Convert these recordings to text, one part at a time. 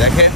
দেখেন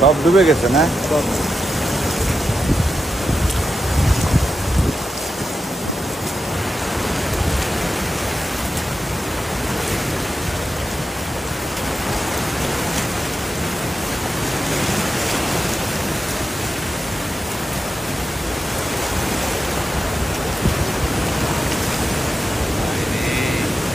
সব ডুবে গেছে না?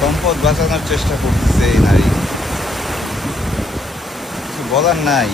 সম্পদ বাঁচানোর চেষ্টা করতেছে এই নারী, কিছু বলার নাই,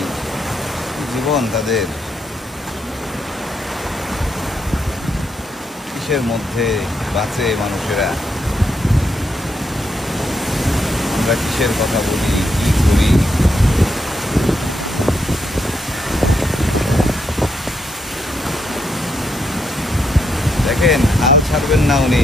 জীবন তাদের কিসের মধ্যে বাঁচে মানুষেরা, আমরা কিসের কথা বলি, কি করি। দেখেন হাল ছাড়বেন না, উনি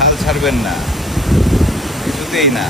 হাল ছাড়বেন না কিছুতেই না।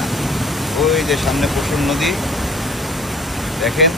ওই যে সামনে পশুর নদী দেখেন,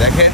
দেখেন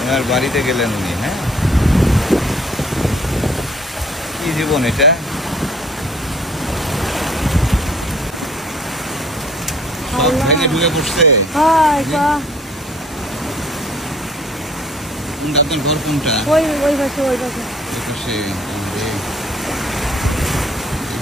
ওনার বাড়িতে গেলেন উনি। হ্যাঁ, কি জীবন এটা! সব ভেঙে ঢুকে পড়ছে। আপনার ঘর কোনটা?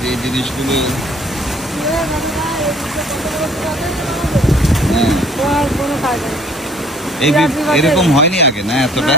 এই জিনিসগুলো এরকম হয়নি আগে না, এতটা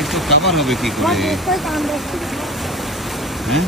একটু কাভার হবে কি করে? হ্যাঁ,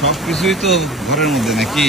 সবকিছুই তো ঘরের মধ্যে নাকি?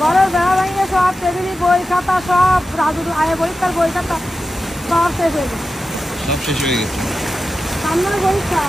ঘরের বেড়া ভাঙে সব, টেবিল, বই খাতা সব, রাজুর আয় পরীক্ষার বই খাতা সব শেষ হয়ে গেছে। সব শেষ হয়ে গেছে। সামনে পরীক্ষা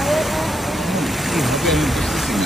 কি হবে আমি বুঝতেছি না।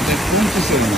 এটা কমতেছে না,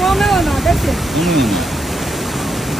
কমেও না, দেখছে কমেও না,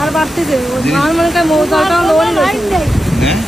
আর বাড়তেছে। আমার মনে হয় মৌজাটাও লোন লাইন নেই। হ্যাঁ,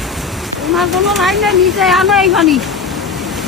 ওনার কোনো লাইন নেই, নিচে আনো এই পানি।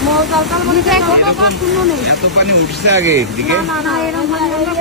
মৌজাটার মনে হয় কোনো কাজ শূন্য নেই। এত পানি উঠছে আগে এদিকে? না না, এরকম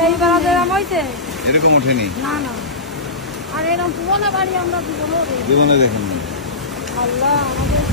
এই বেড়া যেরকম হয়েছে এরকম ওঠেনি। না না, আর এরকম পুরোনো বাড়ি আমরা জীবনে দেখেন না। আল্লাহ আমাদের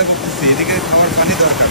চিন্তা করতেছি, এদিকে খাবার পানি দরকার,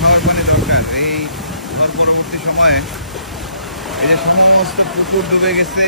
খাবার পানি দরকার। এই পরবর্তী সময়ে এই যে সমস্ত পুকুর ডুবে গেছে,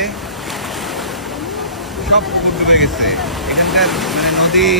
সব পুকুর ডুবে গেছে। এখানকার মানে নদী,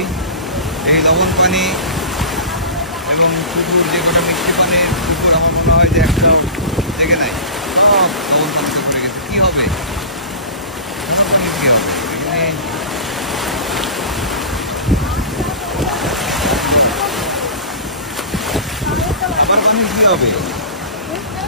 এই লবণ পানি এবং পুকুর, যে কটা মিষ্টি পানির পুকুর, আমার মনে হয় যে একটা থেকে নাই, সব লবণ পানিতে পড়ে গেছে। কী হবে? কী হবে এখানে? খাবার পানির কী হবে?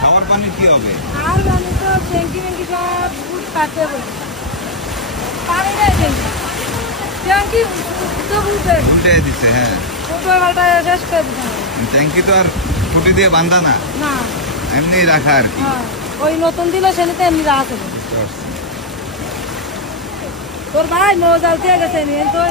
খাবার পানির কী হবে? আর আমি তো ট্যাঙ্কি ট্যাঙ্কি সব বুট কাটতে বলি, পানি নেই ট্যাঙ্কি, ট্যাঙ্কি তো বুঝতে উল্টে দিচ্ছে। হ্যাঁ, ফুটবলটা শেষ করে দিতে হবে। ট্যাঙ্কি তো আর খুঁটি দিয়ে বান্ধা না, না, এমনি রাখা আর কি। হ্যাঁ, ওই নতুন দিল সেনিতে এমনি রাখা ছিল। তোর ভাই মৌজাল দিয়ে গেছে, নিয়ে তো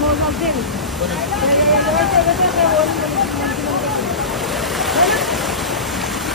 মৌজাল দিয়ে গেছে।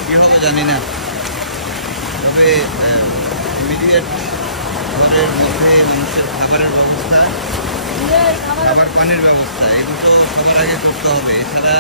কী হবে জানি না, তবে ইমিডিয়েট ঘরের মধ্যে মানুষের খাবারের ব্যবস্থা, খাবার পানির ব্যবস্থা, এই দুটো সবার আগে করতে হবে। এছাড়া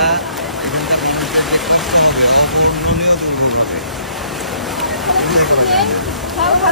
এখানকার মানুষের যে কষ্ট হবে, অপূরণীয় দুর্ভোগ হবে।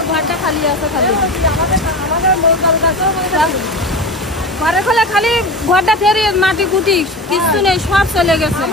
ঘরটা খালি আছে, খালি আমাদের মৌজাল গাছও ঘরে খোলে, খালি ঘরটা ফেরি মাটি কুটি কিছু নেই, সব চলে গেছে।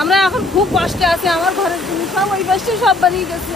আমরা এখন খুব কষ্টে আছি, আমার ঘরের জিনিস সব ওই পাশে সব বাড়িয়ে গেছে।